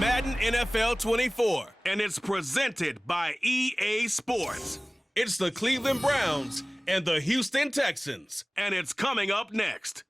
Madden NFL 24, and it's presented by EA Sports. It's the Cleveland Browns and the Houston Texans, and it's coming up next.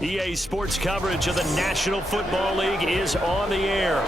EA Sports coverage of the National Football League is on the air.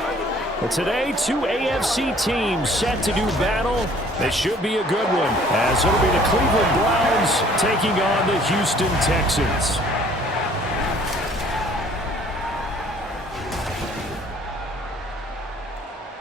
And today, two AFC teams set to do battle. This should be a good one, as it'll be the Cleveland Browns taking on the Houston Texans.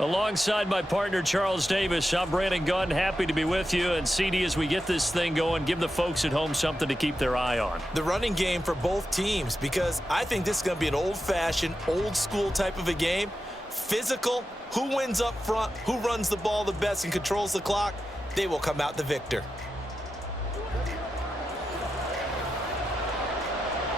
Alongside my partner, Charles Davis, I'm Brandon Gunn. Happy to be with you. And CD, as we get this thing going, give the folks at home something to keep their eye on. The running game for both teams, because I think this is going to be an old-fashioned, old-school type of a game. Physical, who wins up front, who runs the ball the best and controls the clock, they will come out the victor.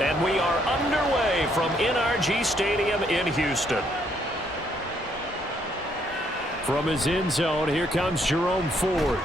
And we are underway from NRG Stadium in Houston. From his end zone, here comes Jerome Ford.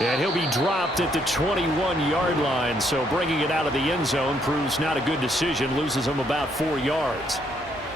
And he'll be dropped at the 21-yard line, so bringing it out of the end zone proves not a good decision, loses him about 4 yards.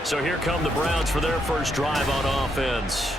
So here come the Browns for their first drive on offense.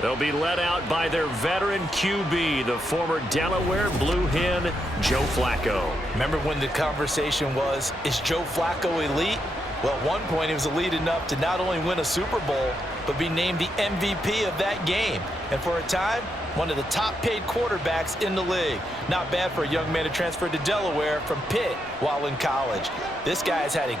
They'll be led out by their veteran QB, the former Delaware Blue Hen, Joe Flacco. Remember when the conversation was, is Joe Flacco elite? Well, at one point he was elite enough to not only win a Super Bowl, but be named the MVP of that game. And for a time, one of the top-paid quarterbacks in the league. Not bad for a young man who transferred to Delaware from Pitt while in college. This guy has had a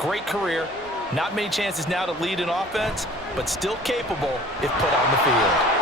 great career. Not many chances now to lead an offense, but still capable if put on the field.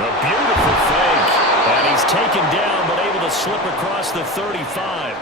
A beautiful fake, and he's taken down but able to slip across the 35.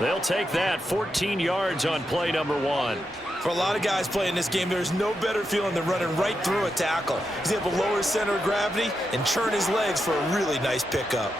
They'll take that, 14 yards on play number 1. For a lot of guys playing this game, there's no better feeling than running right through a tackle. He's able to lower his center of gravity and churn his legs for a really nice pickup.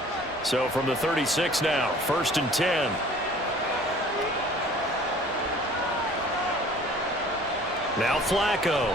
So from the 36 now, 1st and 10. Now Flacco.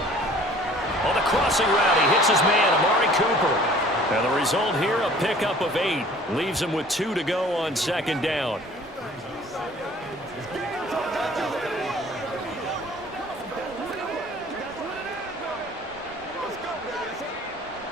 On the crossing route, he hits his man, Amari Cooper. And the result here, a pickup of 8. Leaves him with 2 to go on 2nd down.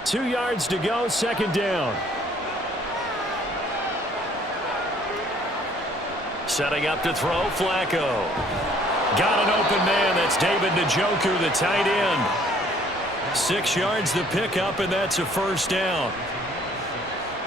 Two yards to go, 2nd down. Setting up to throw, Flacco. Got an open man, that's David Njoku, the tight end. 6 yards the pickup, and that's a 1st down.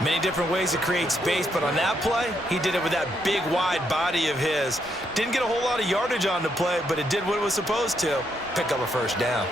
Many different ways to create space, but on that play, he did it with that big, wide body of his. Didn't get a whole lot of yardage on the play, but it did what it was supposed to. Pick up a 1st down.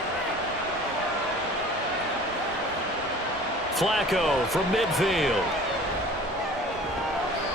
Flacco from midfield.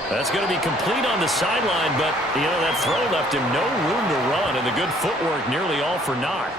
That's going to be complete on the sideline, but, that throw left him no room to run, and the good footwork nearly all for naught.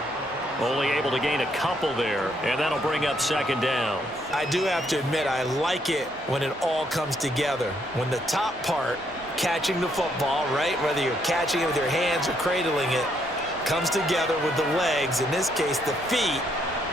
Only able to gain a couple there, and that'll bring up 2nd down. I do have to admit, I like it when it all comes together. When the top part, catching the football, right, whether you're catching it with your hands or cradling it, comes together with the legs, in this case the feet,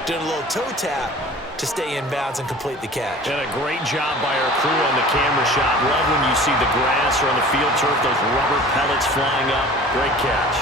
doing a little toe tap to stay in bounds and complete the catch. And a great job by our crew on the camera shot. Love when you see the grass or on the field turf, those rubber pellets flying up. Great catch.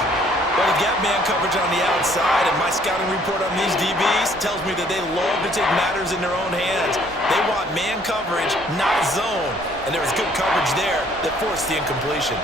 Well, they've got man coverage on the outside, and my scouting report on these DBs tells me that they love to take matters in their own hands. They want man coverage, not zone, and there was good coverage there that forced the incompletion.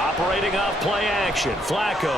Operating off play action, Flacco.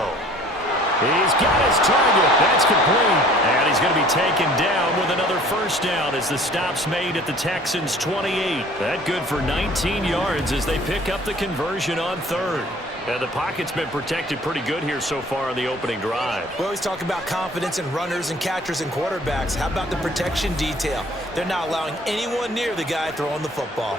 He's got his target. That's complete. And he's going to be taken down with another first down as the stop's made at the Texans' 28. That good for 19 yards as they pick up the conversion on third. And the pocket's been protected pretty good here so far on the opening drive. We always talk about confidence in runners and catchers and quarterbacks. How about the protection detail? They're not allowing anyone near the guy throwing the football.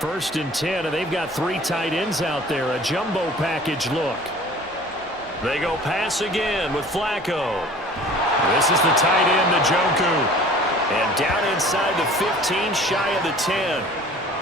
1st and 10, and they've got 3 tight ends out there. A jumbo package look. They go pass again with Flacco. This is the tight end, Njoku. And down inside the 15, shy of the 10.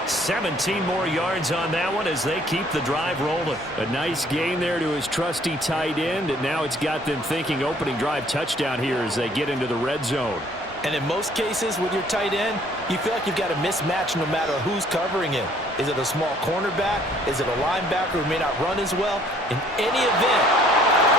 17 more yards on that one as they keep the drive rolling. A nice gain there to his trusty tight end, and now it's got them thinking opening drive touchdown here as they get into the red zone. And in most cases with your tight end, you feel like you've got a mismatch no matter who's covering him. Is it a small cornerback? Is it a linebacker who may not run as well? In any event.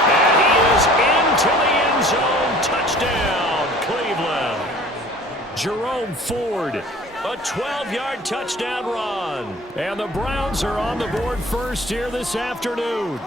And he is into the end zone. Touchdown, Cleveland. Jerome Ford. A 12-yard touchdown run. And the Browns are on the board first here this afternoon.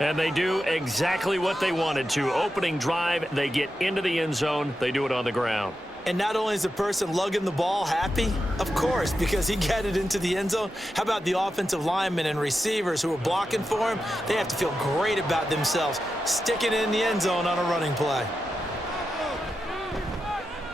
And they do exactly what they wanted to. Opening drive, they get into the end zone. They do it on the ground. And not only is the person lugging the ball happy, of course, because he got it into the end zone. How about the offensive linemen and receivers who are blocking for him? They have to feel great about themselves, sticking it in the end zone on a running play.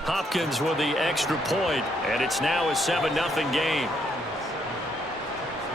Hopkins with the extra point, and it's now a 7-0 game.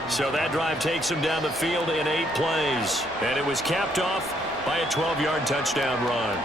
So that drive takes him down the field in 8 plays, and it was capped off by a 12-yard touchdown run.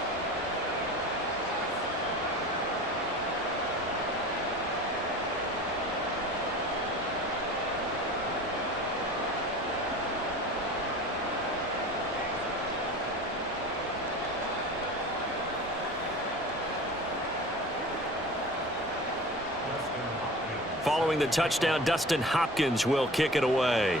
Following the touchdown, Dustin Hopkins will kick it away.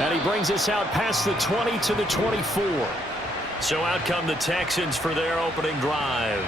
And he brings us out past the 20 to the 24. So out come the Texans for their opening drive.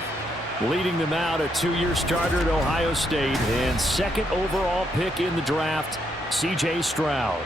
Leading them out, a 2-year starter at Ohio State and 2nd overall pick in the draft, C.J. Stroud.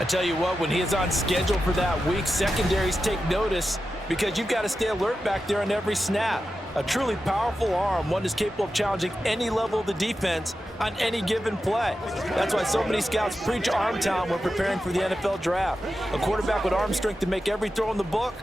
I tell you what, when he is on schedule for that week, secondaries take notice because you've got to stay alert back there on every snap. A truly powerful arm, one is capable of challenging any level of the defense on any given play. That's why so many scouts preach arm talent when preparing for the NFL draft. A quarterback with arm strength to make every throw in the book,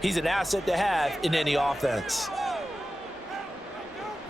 he's an asset to have in any offense.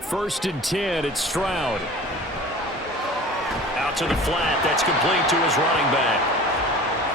1st and 10, it's Stroud. Out to the flat, that's complete to his running back.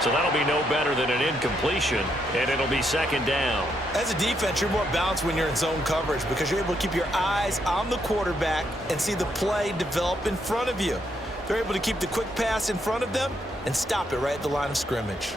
So that'll be no better than an incompletion, and it'll be 2nd down. As a defense, you're more balanced when you're in zone coverage because you're able to keep your eyes on the quarterback and see the play develop in front of you. They're able to keep the quick pass in front of them and stop it right at the line of scrimmage.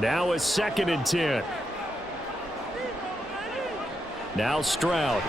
Now a 2nd and 10. Now Stroud.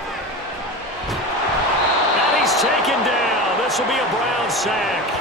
And he's taken down. This will be a Brown sack.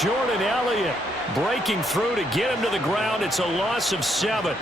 Jordan Elliott breaking through to get him to the ground. It's a loss of 7.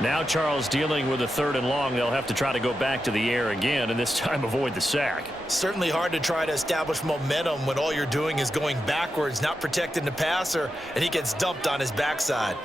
Now Charles dealing with a 3rd and long. They'll have to try to go back to the air again and this time avoid the sack. Certainly hard to try to establish momentum when all you're doing is going backwards, not protecting the passer, and he gets dumped on his backside.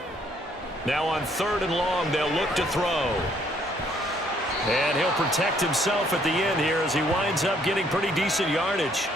Now on 3rd and long, they'll look to throw. And he'll protect himself at the end here as he winds up getting pretty decent yardage.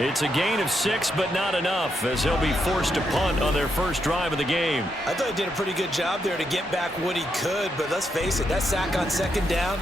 It's a gain of 6, but not enough, as he'll be forced to punt on their first drive of the game. I thought he did a pretty good job there to get back what he could, but let's face it, that sack on 2nd down,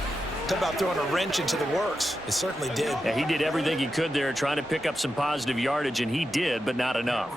talk about throwing a wrench into the works. It certainly did. Yeah, he did everything he could there, trying to pick up some positive yardage, and he did, but not enough.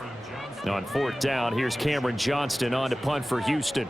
On 4th down, here's Cameron Johnston on to punt for Houston.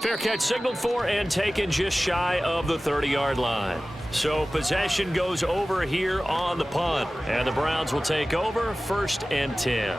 Fair catch signaled for and taken just shy of the 30-yard line. So possession goes over here on the punt, and the Browns will take over 1st and 10.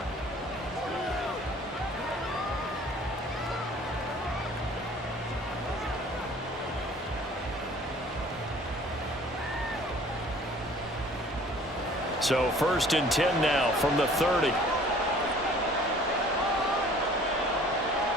So 1st and 10 now from the 30.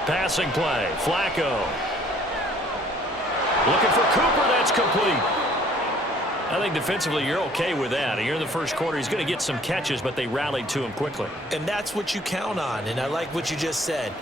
Passing play, Flacco. Looking for Cooper, that's complete. I think defensively you're okay with that. Here in the first quarter, he's going to get some catches, but they rallied to him quickly. And that's what you count on, and I like what you just said.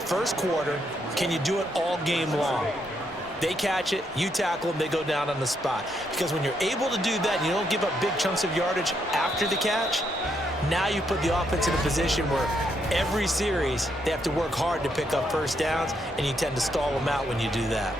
First quarter, can you do it all game long? They catch it, you tackle them, they go down on the spot. Because when you're able to do that and you don't give up big chunks of yardage after the catch, now you put the offense in a position where every series they have to work hard to pick up first downs, and you tend to stall them out when you do that.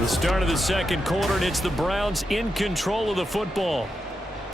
The start of the second quarter, and it's the Browns in control of the football.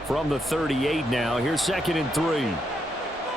From the 38 now, here's 2nd and 3.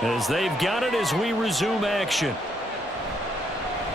As they've got it as we resume action.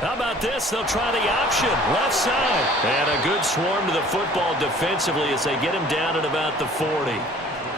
How about this? They'll try the option, left side. And a good swarm to the football defensively as they get him down at about the 40.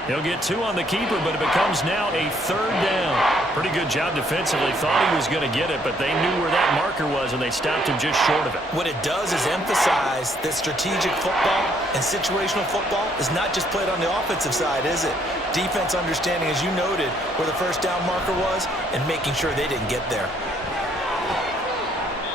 He'll get 2 on the keeper, but it becomes now a 3rd down. Pretty good job defensively. Thought he was going to get it, but they knew where that marker was, and they stopped him just short of it. What it does is emphasize that strategic football and situational football is not just played on the offensive side, is it? Defense understanding, as you noted, where the first down marker was and making sure they didn't get there.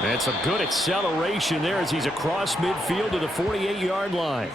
It's a good acceleration there as he's across midfield to the 48-yard line.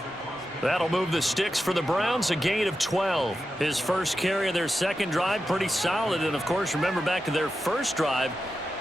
That'll move the sticks for the Browns, a gain of 12. His first carry of their second drive, pretty solid. And, of course, remember back to their first drive,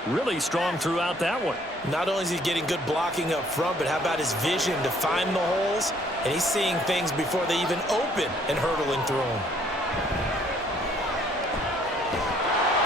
really strong throughout that one. Not only is he getting good blocking up front, but how about his vision to find the holes? And he's seeing things before they even open and hurdling through them.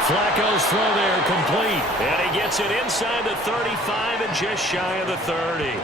Flacco's throw there complete. And he gets it inside the 35 and just shy of the 30.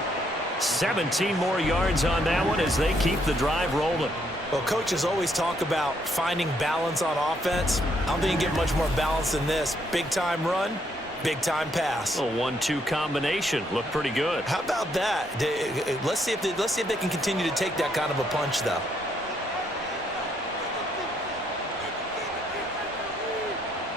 17 more yards on that one as they keep the drive rolling. Well, coaches always talk about finding balance on offense. I don't think you get much more balance than this. Big-time run, big-time pass. A 1-2 combination. Looked pretty good. How about that? Let's see if they can continue to take that kind of a punch, though.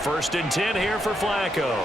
First and 10 here for Flacco.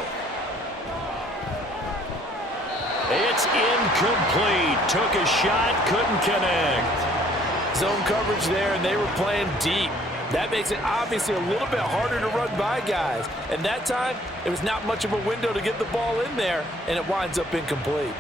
It's incomplete. Took a shot, couldn't connect. Zone coverage there, and they were playing deep. That makes it obviously a little bit harder to run by guys. And that time, it was not much of a window to get the ball in there, and it winds up incomplete.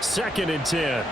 2nd and 10.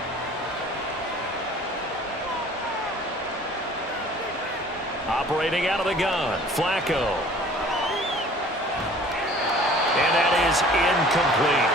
Operating out of the gun, Flacco. And that is incomplete.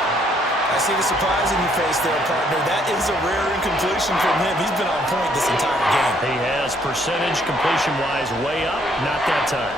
I see the surprise in your face there, partner. That is a rare incompletion from him. He's been on point this entire game. He has percentage completion-wise way up. Not that time.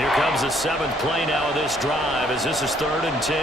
Here comes the 7th play now of this drive as this is 3rd and 10.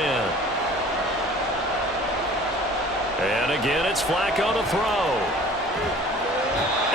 And again, it's Flacco to throw.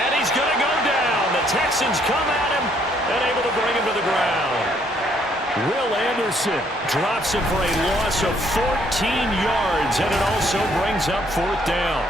And he's going to go down. The Texans come at him and able to bring him to the ground. Will Anderson drops him for a loss of 14 yards, and it also brings up 4th down.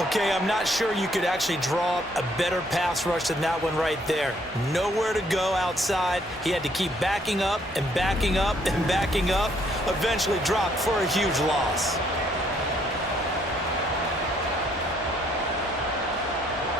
Okay, I'm not sure you could actually draw up a better pass rush than that one right there. Nowhere to go outside. He had to keep backing up and backing up and backing up. Eventually dropped for a huge loss.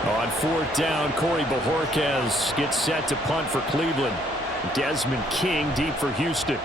On 4th down, Corey Bojorquez gets set to punt for Cleveland. Desmond King deep for Houston.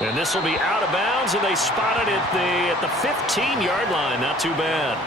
And this will be out of bounds, and they spot it at the 15-yard line. Not too bad.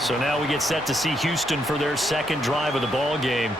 So now we get set to see Houston for their second drive of the ball game.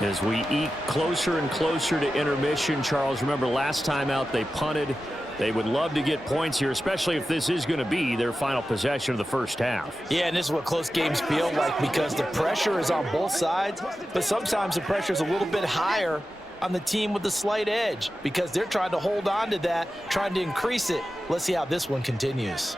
As we eke closer and closer to intermission, Charles, remember last time out they punted. They would love to get points here, especially if this is going to be their final possession of the first half. Yeah, and this is what close games feel like because the pressure is on both sides, but sometimes the pressure is a little bit higher on the team with the slight edge because they're trying to hold on to that, trying to increase it. Let's see how this one continues.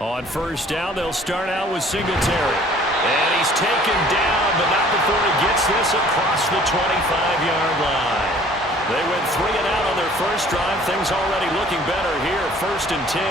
On 1st down, they'll start out with Singletary. And he's taken down, but not before he gets this across the 25-yard line. They went 3 and out on their first drive. Things already looking better here. 1st and 10.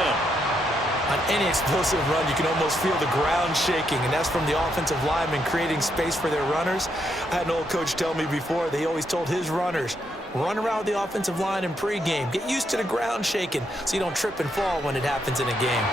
On any explosive run, you can almost feel the ground shaking, and that's from the offensive linemen creating space for their runners. I had an old coach tell me before, they always told his runners, run around with the offensive line in pregame. Get used to the ground shaking so you don't trip and fall when it happens in a game.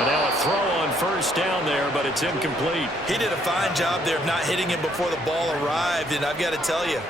And now a throw on first down there, but it's incomplete. He did a fine job there of not hitting him before the ball arrived, and I've got to tell you,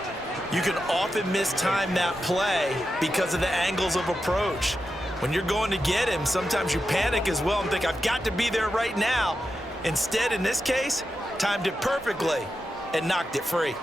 you can often mistime that play because of the angles of approach. When you're going to get him, sometimes you panic as well and think, I've got to be there right now. Instead, in this case, timed it perfectly and knocked it free.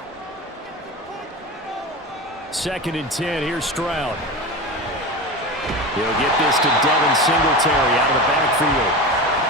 2nd and 10, here's Stroud. He'll get this to Devin Singletary out of the backfield.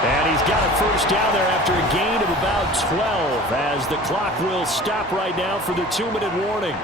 And he's got a first down there after a gain of about 12 as the clock will stop right now for the 2-minute warning.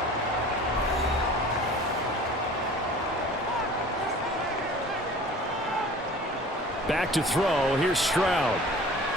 Back to throw. Here's Stroud.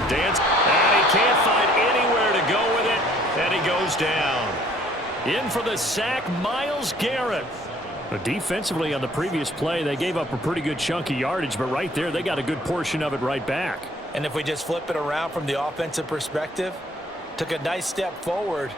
Dance. And he can't find anywhere to go with it. And he goes down. In for the sack, Myles Garrett. Defensively on the previous play, they gave up a pretty good chunk of yardage, but right there, they got a good portion of it right back. And if we just flip it around from the offensive perspective, took a nice step forward,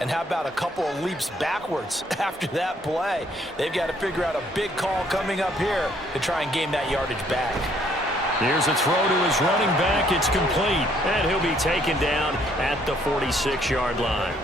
and how about a couple of leaps backwards after that play? They've got to figure out a big call coming up here to try and gain that yardage back. Here's a throw to his running back. It's complete, and he'll be taken down at the 46-yard line.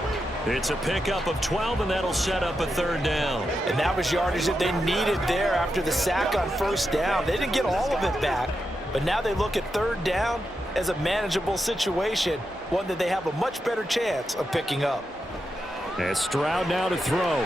It's a pickup of 12, and that'll set up a 3rd down. And that was yardage that they needed there after the sack on first down. They didn't get all of it back, but now they look at 3rd down as a manageable situation, one that they have a much better chance of picking up. And Stroud now to throw.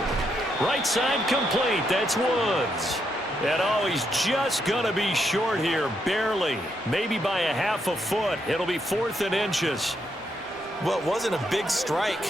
Right side complete. That's Woods. And oh, he's just going to be short here, barely. Maybe by a half a foot. It'll be 4th and inches. Well, it wasn't a big strike,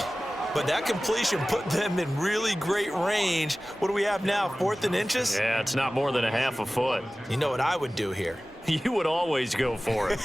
but that completion put them in really great range. What do we have now, 4th and inches? Yeah, it's not more than a half a foot. You know what I would do here? You would always go for it.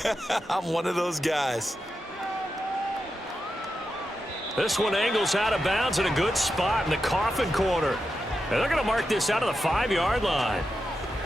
I'm one of those guys. This one angles out of bounds in a good spot in the coffin corner. And they're going to mark this out of the 5-yard line.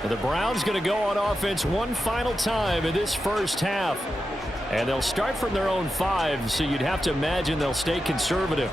And the Browns going to go on offense one final time in this first half. And they'll start from their own 5, so you'd have to imagine they'll stay conservative.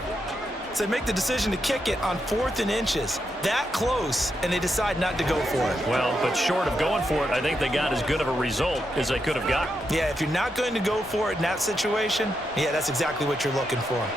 So they make the decision to kick it on 4th and inches. That close, and they decide not to go for it. Well, but short of going for it, I think they got as good of a result as they could have gotten. Yeah, if you're not going to go for it in that situation, yeah, that's exactly what you're looking for.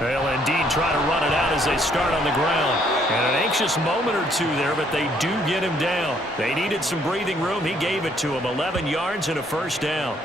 They'll indeed try to run it out as they start on the ground. And an anxious moment or two there, but they do get him down. They needed some breathing room. He gave it to him. 11 yards and a first down.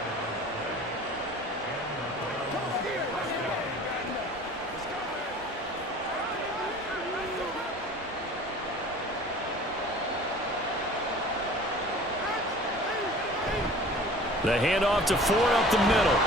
The handoff to Ford up the middle.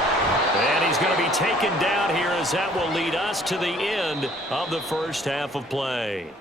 And he's going to be taken down here as that will lead us to the end of the first half of play.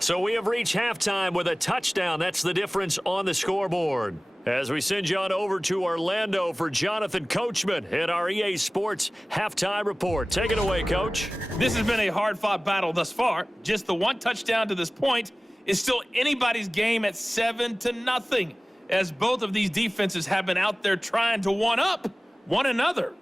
So we have reached halftime with a touchdown. That's the difference on the scoreboard. As we send you on over to Orlando for Jonathan Coachman in our EA Sports Halftime Report. Take it away, Coach. This has been a hard-fought battle thus far. Just the one touchdown to this point is still anybody's game at 7-0, as both of these defenses have been out there trying to one-up one another.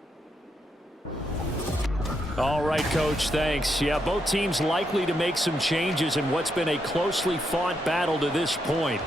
All right, Coach, thanks. Yeah, both teams likely to make some changes in what's been a closely fought battle to this point.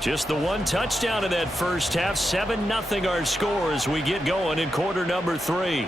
Just the one touchdown in that first half. 7-0 our score as we get going in quarter number 3.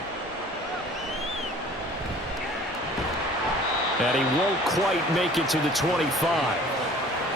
And he won't quite make it to the 25.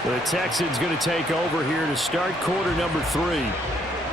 The Texans going to take over here to start quarter number 3.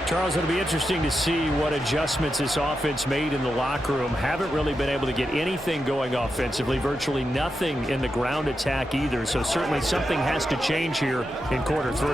Charles, it'll be interesting to see what adjustments this offense made in the locker room. Haven't really been able to get anything going offensively. Virtually nothing in the ground attack either. So certainly something has to change here in quarter 3.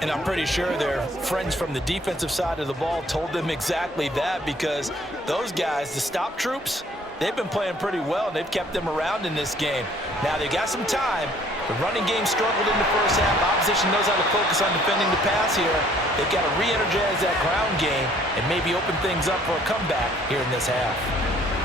And I'm pretty sure their friends from the defensive side of the ball told them exactly that, because those guys, the stop troops, they've been playing pretty well, and they've kept them around in this game. Now, they got some time. The running game struggled in the first half. Opposition knows how to focus on defending the pass here. They've got to re-energize that ground game and maybe open things up for a comeback here in this half.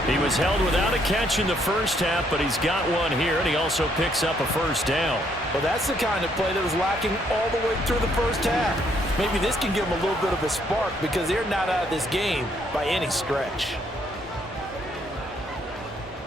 He was held without a catch in the first half, but he's got one here, and he also picks up a first down. Well, that's the kind of play that was lacking all the way through the first half. Maybe this can give them a little bit of a spark because they're not out of this game by any stretch.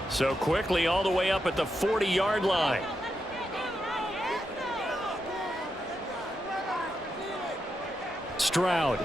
So quickly all the way up at the 40-yard line. Stroud.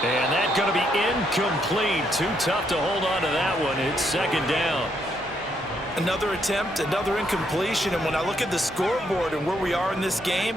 And that's going to be incomplete. Too tough to hold on to that one. It's second down. Another attempt, another incompletion. And when I look at the scoreboard and where we are in this game,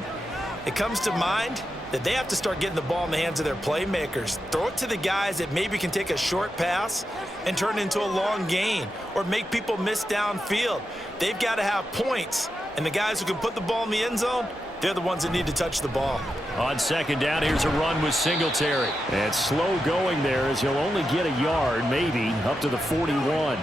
it comes to mind that they have to start getting the ball in the hands of their playmakers. Throw it to the guys that maybe can take a short pass and turn it into a long gain or make people miss downfield. They've got to have points. And the guys who can put the ball in the end zone, they're the ones that need to touch the ball. On second down, here's a run with Singletary. And slow going there as he'll only get a yard, maybe, up to the 41.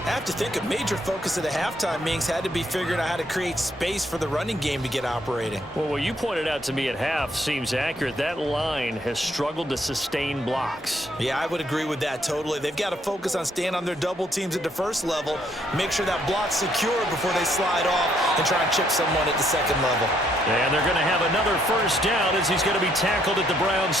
I have to think a major focus of the halftime meetings had to be figuring out how to create space for the running game to get operating. Well, what you pointed out to me at half seems accurate. That line has struggled to sustain blocks. Yeah, I would agree with that totally. They've got to focus on staying on their double teams at the first level, make sure that block's secure before they slide off and try and chip someone at the second level. And they're going to have another first down as he's going to be tackled at the Browns'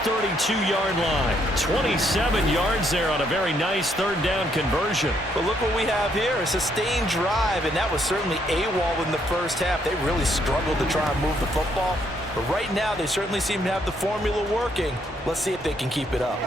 32-yard line. 27 yards there on a very nice third down conversion. But look what we have here, a sustained drive, and that was certainly AWOL in the first half. They really struggled to try and move the football. But right now, they certainly seem to have the formula working. Let's see if they can keep it up.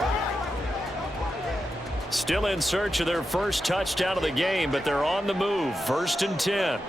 Still in search of their first touchdown of the game, but they're on the move. 1st and 10.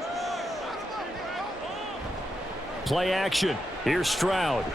Play action. Here's Stroud. And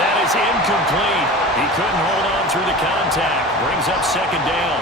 that is incomplete. He couldn't hold on through the contact. Brings up second down.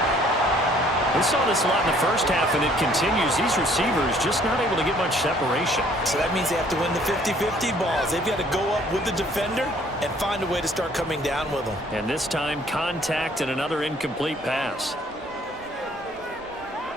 We saw this a lot in the first half, and it continues. These receivers just not able to get much separation. So that means they have to win the 50-50 balls. They've got to go up with the defender and find a way to start coming down with them. And this time, contact and another incomplete pass.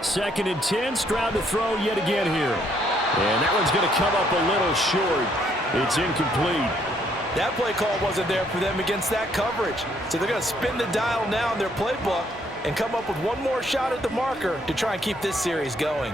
2nd and 10. Stroud to throw yet again here. And that one's going to come up a little short. It's incomplete. That play call wasn't there for them against that coverage. So they're going to spin the dial now in their playbook and come up with one more shot at the marker to try and keep this series going.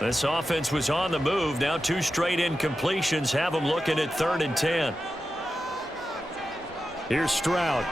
This offense was on the move. Now 2 straight incompletions have them looking at 3rd and 10. Here's Stroud.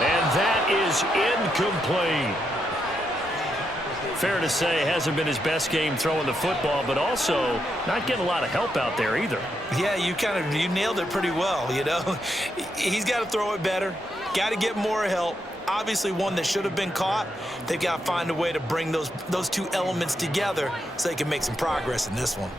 And that is incomplete. Fair to say, hasn't been his best game throwing the football, but also not getting a lot of help out there either. Yeah, you nailed it pretty well, you know. He's got to throw it better, got to get more help. Obviously one that should have been caught. They've got to find a way to bring those 2 elements together so they can make some progress in this one.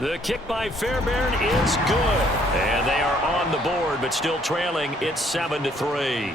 The kick by Fairbairn is good. And they are on the board, but still trailing. It's 7-3.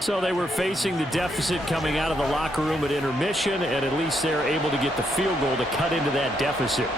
So they were facing the deficit coming out of the locker room at intermission, and at least they're able to get the field goal to cut into that deficit.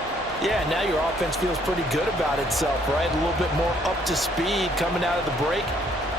Yeah, now your offense feels pretty good about itself, right? A little bit more up to speed coming out of the break.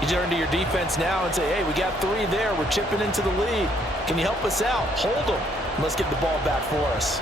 You turn to your defense now and say, hey, we got 3 there. We're chipping into the lead. Can you help us out? Hold them. Let's get the ball back for us.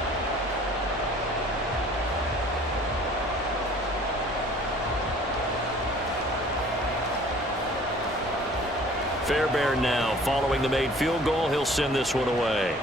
Fairbairn now following the made field goal. He'll send this one away.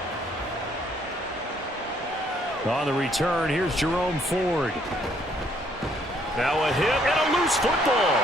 On the return, here's Jerome Ford. Now a hit and a loose football.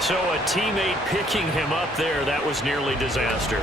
So a teammate picking him up there, that was nearly disaster.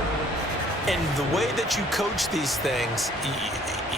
And the way that you coach these things,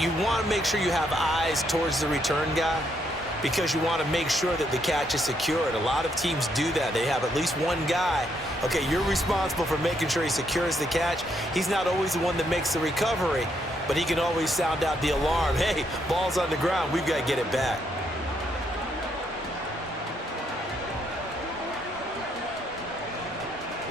you want to make sure you have eyes towards the return guy, because you want to make sure that the catch is secured. A lot of teams do that. They have at least one guy. Okay, you're responsible for making sure he secures the catch. He's not always the one that makes the recovery, but he can always sound out the alarm. Hey, ball's on the ground. We've got to get it back.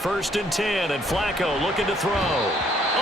1st and 10, and Flacco looking to throw.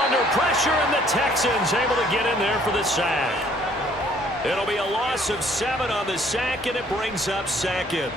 Under pressure, and the Texans able to get in there for the sack. It'll be a loss of 7 on the sack, and it brings up 2nd.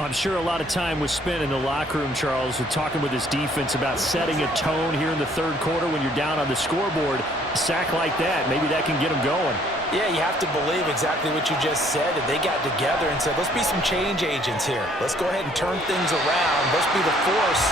I'm sure a lot of time was spent in the locker room, Charles, with talking with his defense about setting a tone here in the 3rd quarter when you're down on the scoreboard. A sack like that, maybe that can get them going. Yeah, you have to believe exactly what you just said. And they got together and said, let's be some change agents here. Let's go ahead and turn things around. Let's be the force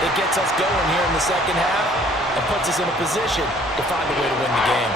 that gets us going here in the 2nd half and puts us in a position to find a way to win the game.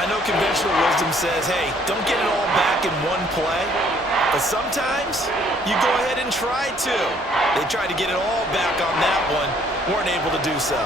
I know conventional wisdom says, hey, don't get it all back in one play. But sometimes you go ahead and try to. They tried to get it all back on that one. Weren't able to do so.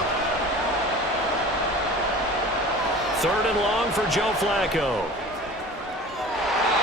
3rd and long for Joe Flacco.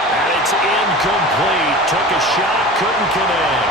And it's incomplete. Took a shot, couldn't connect.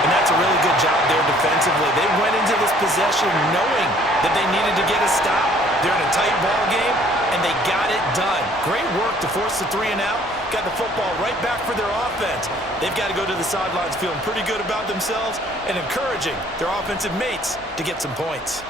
And that's a really good job there defensively. They went into this possession knowing that they needed to get a stop. They're in a tight ball game, and they got it done. Great work to force the 3 and out. Got the football right back for their offense. They've got to go to the sidelines feeling pretty good about themselves and encouraging their offensive mates to get some points.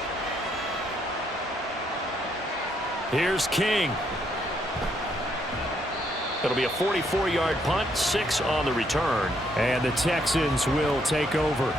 Here's King. It'll be a 44-yard punt, 6 on the return. And the Texans will take over.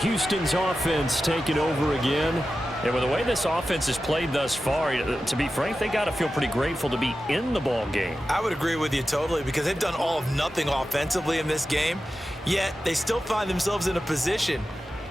Houston's offense taking over again. And with the way this offense has played thus far, to be frank, they got to feel pretty grateful to be in the ball game. I would agree with you totally because they've done all of nothing offensively in this game, yet they still find themselves in a position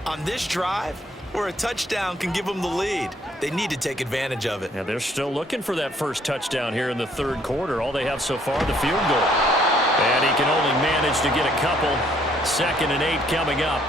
on this drive where a touchdown can give them the lead. They need to take advantage of it. Yeah, they're still looking for that first touchdown here in the 3rd quarter. All they have so far, the field goal. And he can only manage to get a couple. 2nd and 8 coming up.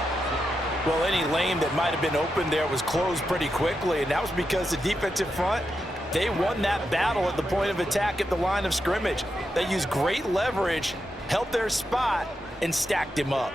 Well, any lane that might have been open there was closed pretty quickly, and that was because the defensive front, they won that battle at the point of attack at the line of scrimmage. They used great leverage, held their spot, and stacked him up.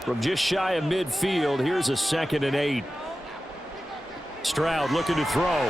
From just shy of midfield, here's a 2nd and 8. Stroud looking to throw.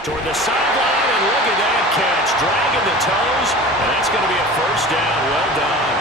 Toward the sideline, and look at that catch. Dragging the toes, and that's going to be a 1st down. Well done.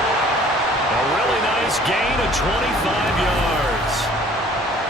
A really nice gain of 25 yards.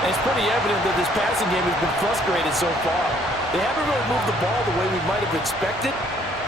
And it's pretty evident that this passing game has been frustrated so far. They haven't really moved the ball the way we might have expected,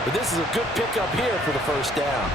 but this is a good pickup here for the 1st down.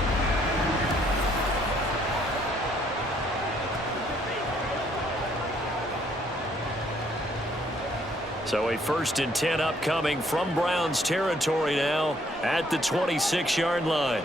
So a 1st and 10 upcoming from Browns territory now at the 26-yard line.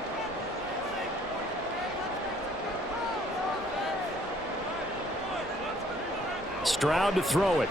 Stroud to throw it.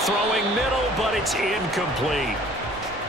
Throwing middle, but it's incomplete.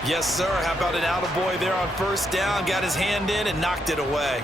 Yes, sir. How about an attaboy there on 1st down? Got his hand in and knocked it away.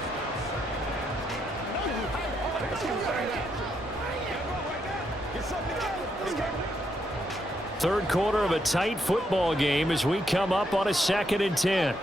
Third quarter of a tight football game as we come up on a 2nd and 10.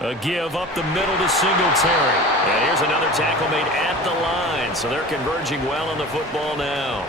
A give up the middle to Singletary. And here's another tackle made at the line. So they're converging well on the football now.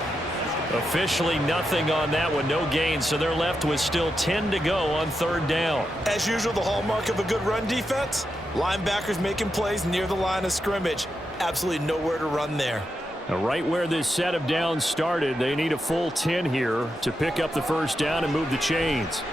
Officially nothing on that one. No gain. So they're left with still 10 to go on 3rd down. As usual, the hallmark of a good run defense. Linebackers making plays near the line of scrimmage. Absolutely nowhere to run there. Now, right where this set of downs started, they need a full 10 here to pick up the 1st down and move the chains.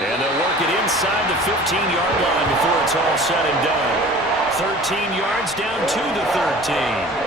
And they'll work it inside the 15-yard line before it's all said and done. 13 yards down to the 13.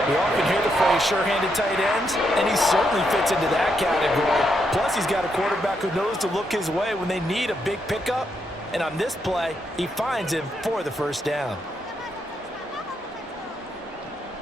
We often hear the phrase sure-handed tight ends, and he certainly fits into that category. Plus, he's got a quarterback who knows to look his way when they need a big pickup. And on this play, he finds him for the 1st down.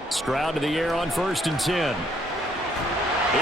Stroud to the air on 1st and 10.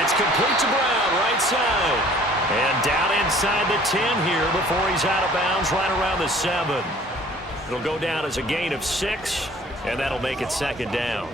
It's complete to Brown, right side. And down inside the 10 here before he's out of bounds right around the 7. It'll go down as a gain of 6, and that'll make it 2nd down.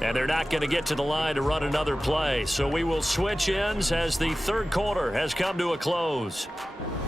And they're not going to get to the line to run another play. So we will switch ends as the 3rd quarter has come to a close.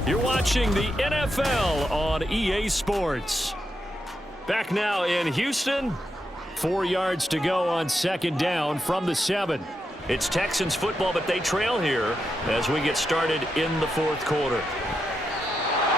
You're watching the NFL on EA Sports. Back now in Houston. 4 yards to go on 2nd down from the 7. It's Texans football, but they trail here as we get started in the fourth quarter.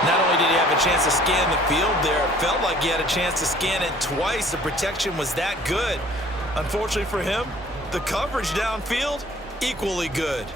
Not only did he have a chance to scan the field there, it felt like he had a chance to scan it twice. The protection was that good. Unfortunately for him, the coverage downfield, equally good.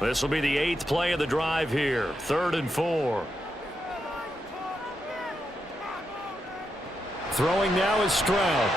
This will be the 8th play of the drive here. 3rd and 4. Throwing now is Stroud.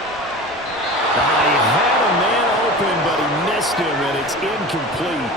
He had a man open, but he missed him, and it's incomplete.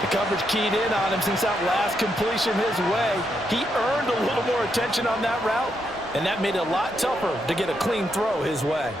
The coverage keyed in on him since that last completion his way. He earned a little more attention on that route, and that made it a lot tougher to get a clean throw his way.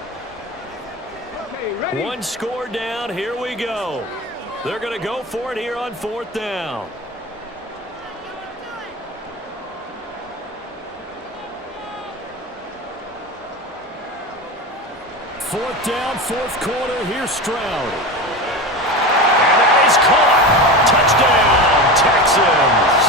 One score down. Here we go. They're going to go for it here on 4th down. Fourth down, fourth quarter. Here's Stroud. And that is caught. Touchdown, Texans.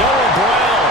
Noah Brown,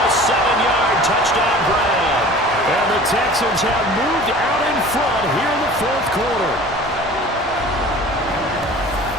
a 7-yard touchdown grab. And the Texans have moved out in front here in the fourth quarter.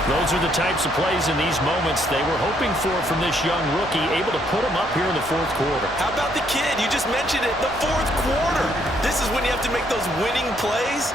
Those are the types of plays in these moments they were hoping for from this young rookie, able to put him up here in the fourth quarter. How about the kid? You just mentioned it, the fourth quarter. This is when you have to make those winning plays.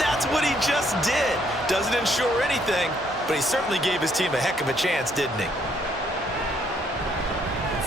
That's what he just did. Doesn't ensure anything, but he certainly gave his team a heck of a chance, didn't he?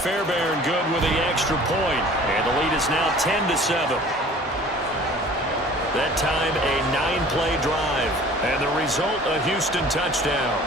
Fairbairn good with the extra point, and the lead is now 10-7. That time a 9-play drive, and the result a Houston touchdown.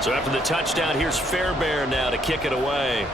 So after the touchdown, here's Fairbairn now to kick it away.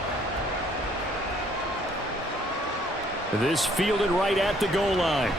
This fielded right at the goal line.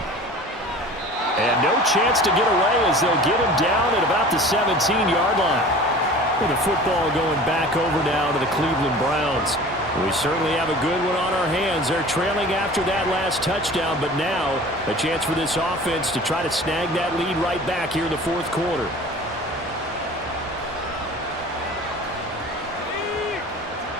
And no chance to get away as they'll get him down at about the 17-yard line. With the football going back over now to the Cleveland Browns. We certainly have a good one on our hands. They're trailing after that last touchdown, but now a chance for this offense to try to snag that lead right back here in the fourth quarter.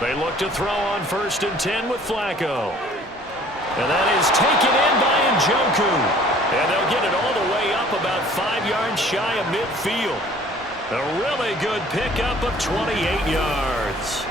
They look to throw on 1st and 10 with Flacco. And that is taken in by Njoku. And they'll get it all the way up about 5 yards shy of midfield. A really good pickup of 28 yards.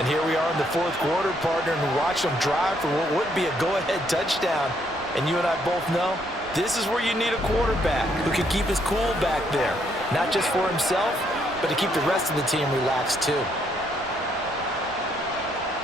And here we are in the fourth quarter, partner, and watch them drive for what would be a go-ahead touchdown. And you and I both know this is where you need a quarterback who can keep his cool back there. Not just for himself, but to keep the rest of the team relaxed too.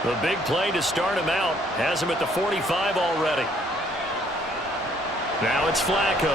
The big play to start him out has him at the 45 already. Now it's Flacco.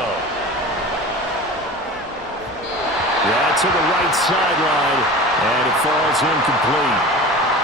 Yeah, to the right sideline, and it falls incomplete.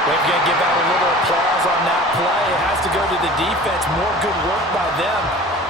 They're going to give out a little applause on that play. It has to go to the defense. More good work by them.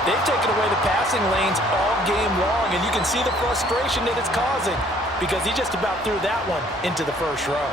They've taken away the passing lanes all game long, and you can see the frustration that it's causing because he just about threw that one into the first row.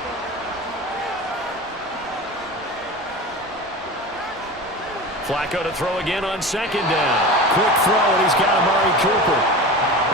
Flacco to throw again on 2nd down. Quick throw, and he's got Amari Cooper.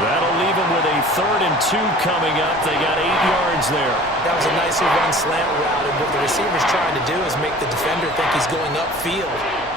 That'll leave him with a 3rd and 2 coming up. They got 8 yards there. That was a nicely run slant route, and what the receiver's trying to do is make the defender think he's going upfield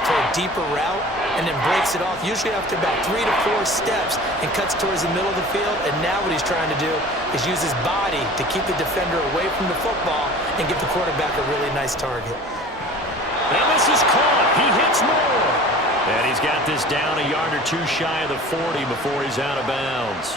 for a deeper route, and then breaks it off, usually after about 3 to 4 steps, and cuts towards the middle of the field. And now what he's trying to do is use his body to keep the defender away from the football and give the quarterback a really nice target. And this is caught. He hits more. And he's got this down a yard or 2 shy of the 40 before he's out of bounds.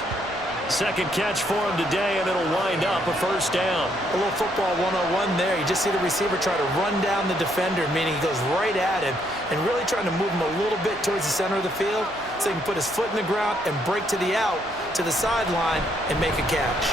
Second catch for him today, and it'll wind up a 1st down. A little football 101 there. You just see the receiver try to run down the defender, meaning he goes right at him and really trying to move him a little bit towards the center of the field so he can put his foot in the ground and break to the out, to the sideline, and make a catch.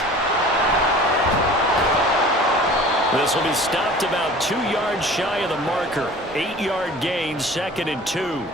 This will be stopped about 2 yards shy of the marker. 8-yard gain, 2nd and 2.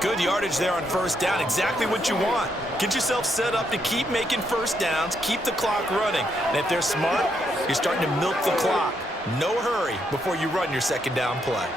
Good yardage there on 1st down. Exactly what you want. Get yourself set up to keep making first downs, keep the clock running. And if they're smart, you're starting to milk the clock. No hurry before you run your second down play.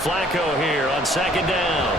Flacco here on second down.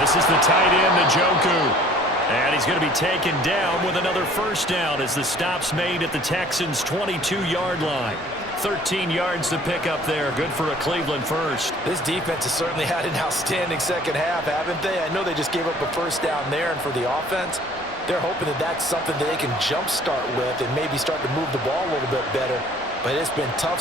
This is the tight end, Njoku. And he's going to be taken down with another first down as the stop's made at the Texans' 22-yard line. 13 yards to pick up there. Good for a Cleveland first. This defense has certainly had an outstanding second half, haven't they? I know they just gave up a first down there, and for the offense, they're hoping that that's something that they can jumpstart with and maybe start to move the ball a little bit better. But it's been tough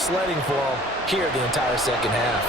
sledding for them here the entire second half.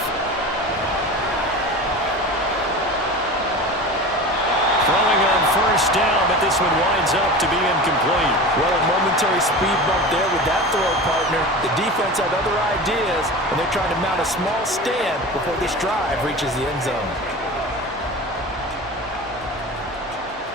Throwing on first down, but this one winds up to be incomplete. Well, a momentary speed bump there with that throw, partner. The defense had other ideas, and they're trying to mount a small stand before this drive reaches the end zone.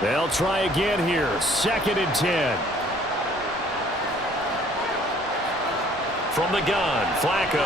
They'll try again here. 2nd and 10. From the gun, Flacco.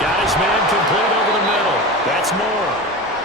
Got his man complete over the middle. That's Moore.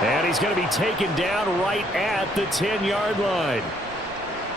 And he's going to be taken down right at the 10-yard line.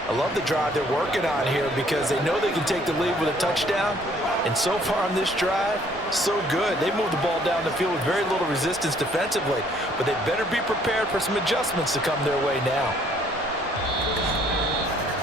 I love the drive they're working on here because they know they can take the lead with a touchdown. And so far on this drive, so good. They moved the ball down the field with very little resistance defensively. But they better be prepared for some adjustments to come their way now.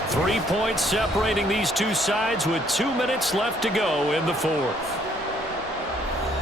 3 points separating these two sides with 2 minutes left to go in the fourth.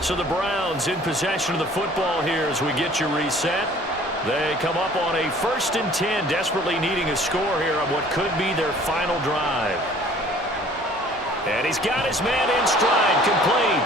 So the Browns in possession of the football here as we get you reset. They come up on a 1st and 10, desperately needing a score here on what could be their final drive. And he's got his man in stride, complete.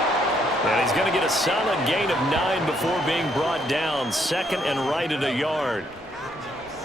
And he's going to get a solid gain of 9 before being brought down. 2nd and right at a yard.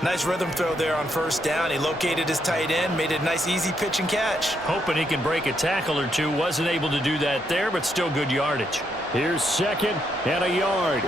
Nice rhythm throw there on first down. He located his tight end, made it a nice easy pitch and catch. Hoping he can break a tackle or two. Wasn't able to do that there, but still good yardage. Here's 2nd and a yard.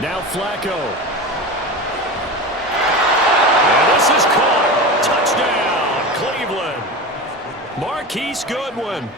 Now Flacco. And this is caught. Touchdown, Cleveland. Marquise Goodwin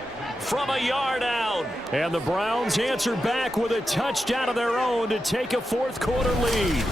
from a yard out. And the Browns answer back with a touchdown of their own to take a fourth-quarter lead.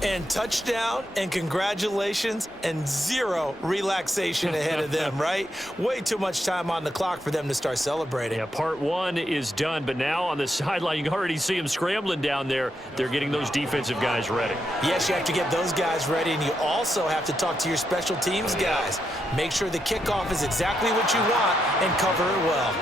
And touchdown, and congratulations, and zero relaxation ahead of them, right? Way too much time on the clock for them to start celebrating. Yeah, part one is done, but now on the sideline, you can already see them scrambling down there. They're getting those defensive guys ready. Yes, you have to get those guys ready, and you also have to talk to your special teams guys. Make sure the kickoff is exactly what you want and cover it well.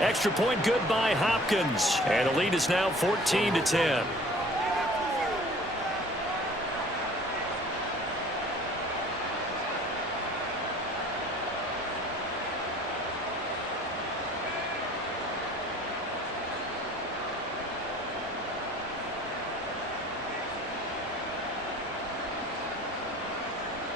Extra point good by Hopkins, and the lead is now 14-10.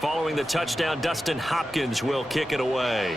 Following the touchdown, Dustin Hopkins will kick it away.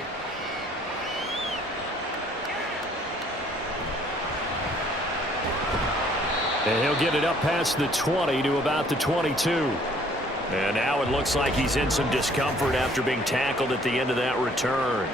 And he'll get it up past the 20 to about the 22. And now it looks like he's in some discomfort after being tackled at the end of that return.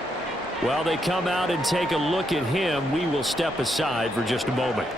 While they come out and take a look at him, we will step aside for just a moment.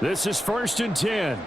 This is 1st and 10.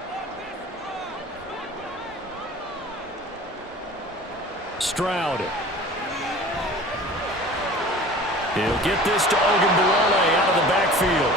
Stroud. He'll get this to Ogunbowale out of the backfield.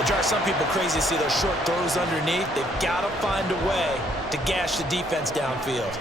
It drives some people crazy to see those short throws underneath. They've got to find a way to gash the defense downfield.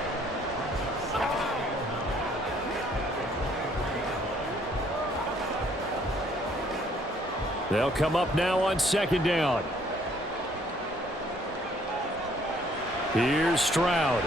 They'll come up now on 2nd down. Here's Stroud.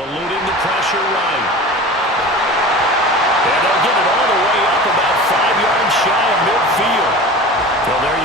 Eluding the pressure right. And they'll get it all the way up about 5 yards shy of midfield. Well, there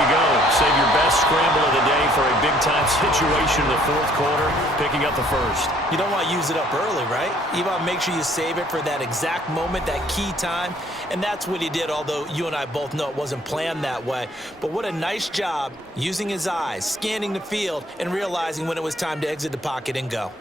scramble of the day for a big-time situation in the fourth quarter, picking up the first. You don't want to use it up early, right? You want to make sure you save it for that exact moment, that key time, and that's what he did, although you and I both know it wasn't planned that way. But what a nice job using his eyes, scanning the field, and realizing when it was time to exit the pocket and go.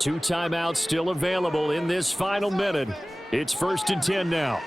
2 timeouts still available in this final minute. It's 1st and 10 now.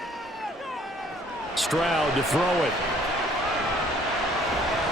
Stroud to throw it.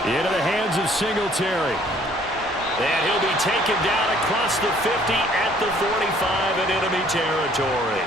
Into the hands of Singletary. And he'll be taken down across the 50 at the 45 in enemy territory.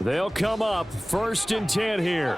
They'll come up 1st and 10 here.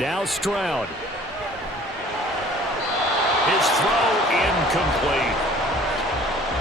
Now Stroud. His throw incomplete.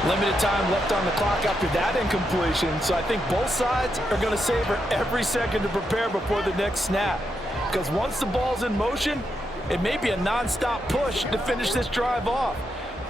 Limited time left on the clock after that incompletion, so I think both sides are going to savor every second to prepare before the next snap. Because once the ball's in motion, it may be a non-stop push to finish this drive off.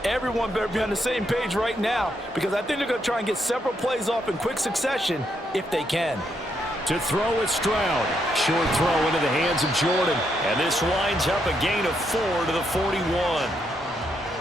Everyone better be on the same page right now, because I think they're going to try and get several plays off in quick succession if they can. To throw is Stroud. Short throw into the hands of Jordan. And this winds up a gain of 4 to the 41.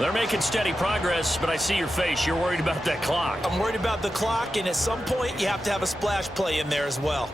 They're making steady progress, but I see your face. You're worried about that clock. I'm worried about the clock, and at some point you have to have a splash play in there as well.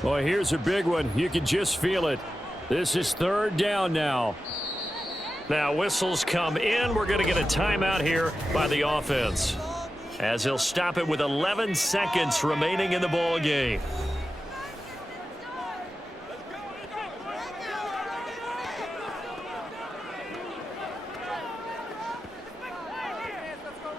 Boy, here's a big one. You can just feel it. This is 3rd down now. Now whistles come in. We're going to get a timeout here by the offense, as he'll stop it with 11 seconds remaining in the ball game.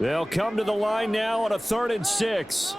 They'll come to the line now on a 3rd and 6.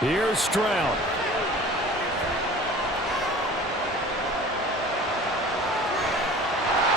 Here's Stroud.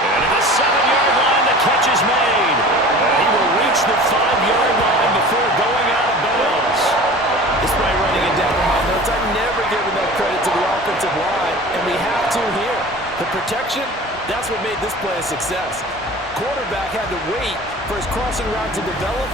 And at the 7-yard line, the catch is made. And he will reach the 5-yard line before going out of bounds. Despite writing it down in my notes, I've never given that credit to the offensive line, and we have to here. The protection, that's what made this play a success. Quarterback had to wait for his crossing route to develop,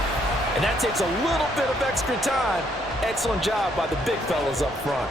and that takes a little bit of extra time. Excellent job by the big fellas up front.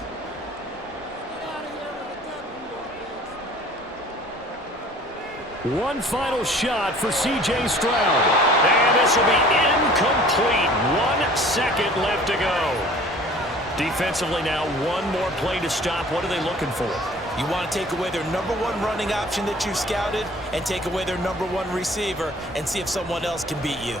One final shot for C.J. Stroud. And this will be incomplete. 1 second left to go. Defensively now, one more play to stop. What are they looking for? You want to take away their #1 running option that you've scouted and take away their #1 receiver and see if someone else can beat you.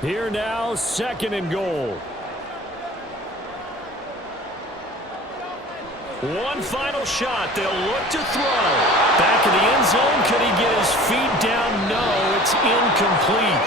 Here now, 2nd and goal. One final shot. They'll look to throw. Back in the end zone. Could he get his feet down? No, it's incomplete.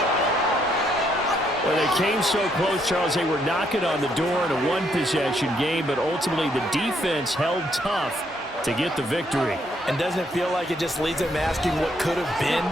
Well, they came so close, Charles. They were knocking on the door in a one-possession game, but ultimately the defense held tough to get the victory. And doesn't it feel like it just leads them asking what could have been?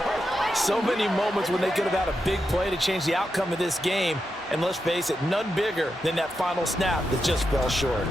So many moments when they could have had a big play to change the outcome of this game. And let's face it, none bigger than that final snap that just fell short.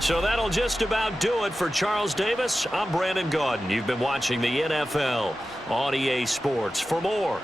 So that'll just about do it for Charles Davis. I'm Brandon Gaudin. You've been watching the NFL on EA Sports. For more